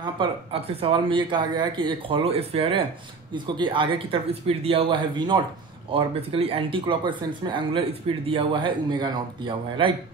यहाँ पर आपसे सवाल में ये कहा गया है कि एक हॉलो स्फीयर है जिसको कि आगे की तरफ स्पीड दिया हुआ है वी नॉट और बेसिकली एंटी क्लॉकवाइज सेंस में एंगुलर स्पीड दिया हुआ है ओमेगा नॉट दिया हुआ है, राइट।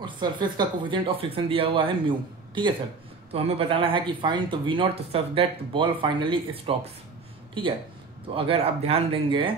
और सरफेस का कोफिशिएंट ऑफ फ्रिक्शन दिया हुआ है म्यू, ठीक है सर। तो हमें बताना है कि find the v naught such that ball finally stops, ठीक है। तो अगर आप ध्यान देंगे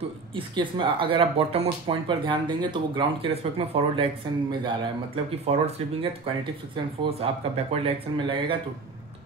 तो इस केस में अगर आप बॉटम मोस्ट पॉइंट पर ध्यान देंगे तो वो ग्राउंड के रेस्पेक्ट में फॉरवर्ड डायरेक्शन में जा रहा है, मतलब कि फॉरवर्ड स्लिपिंग है तो काइनेटिक फ्रिक्शन फोर्स आपका बैकवर्ड डायरेक्शन में लगेगा तो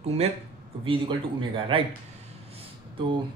टू मेक तो v equal to omega, right. तो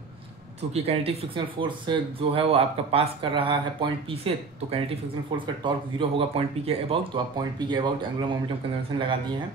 क्योंकि काइनेटिक फ्रिक्शन फोर्स जो है वो आपका पास कर रहा है पॉइंट पी से, तो काइनेटिक फ्रिक्शन फोर्स का टॉर्क जीरो होगा पॉइंट पी के अबाउट, तो आप पॉइंट पी के अबाउट एंगुलर मोमेंटम कन्जर्वेशन लगा दिए हैं।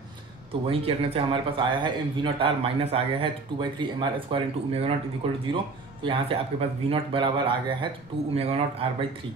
तो वहीं करने से हमारे पास आया है m we naught r minus आ गया है तो 2/3 mr square into omega naught is equal to 0। तो यहाँ से आपके पास वी नॉट बराबर आ गया है तो 2 ओमेगा नॉट r/3।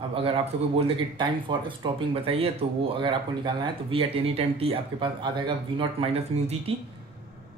अब अगर आपसे कोई बोल दे कि टाइम फॉर स्टॉपिंग बताइए तो वो अगर आपको निकालना है तो v at any time t आपके पास आ जाएगा v naught minus mu g t,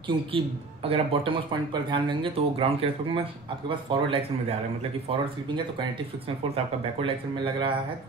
क्योंकि अगर आप बॉटम पॉइंट पर ध्यान देंगे तो वो ग्राउंड के रेस्पेक्ट में आपके पास फॉरवर्ड डायरेक्शन में जा रहा है, मतलब कि फॉरवर्ड स्लिपिंग है तो काइनेटिक फ्रिक्शन फोर्स आपका बैकवर्ड डायरेक्शन में लग रहा है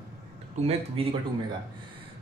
to make v equal to omega.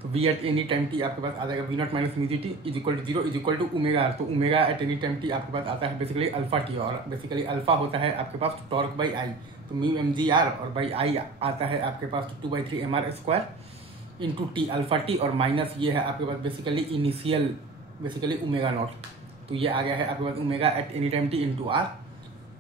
तो v at any time t आपके पास आ जाएगा v naught minus mu g t is equal to 0 is equal to omega. तो omega at any time t आपके पास आता है बेसिकली अल्फा टी, और बेसिकली अल्फा होता है आपके पास टॉर्क बाई आई, तो म्यू एम जी आर और बाई आई आता है आपके पास 2/3 mr square into T alpha T, और माइनस ये है आपके पास basically initial basically omega naught. तो ये आ गया है आपके पास omega at any time T into R.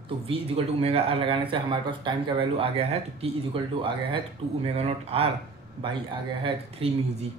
तो v is equal to omega R लगाने से हमारे पास टाइम का वैल्यू आ गया है तो t इज इक्वल टू आ गया है 2 ओमेगा नॉट आर बाई आ गया है 3 म्यू जी,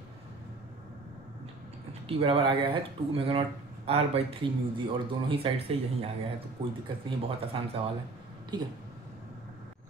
t बराबर आ गया है 2 omega naught R by 3 mu G, और दोनों ही साइड से यही आ गया है। तो कोई दिक्कत नहीं, बहुत आसान सवाल है, ठीक है।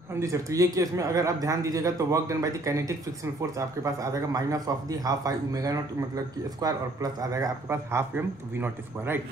हाँ जी सर। तो ये केस में अगर आप ध्यान दीजिएगा तो work done by the kinetic frictional force आपके पास आ जाएगा minus of the half I omega naught मतलब कि स्क्वायर और प्लस आ जाएगा आपके पास half M we naught square, right.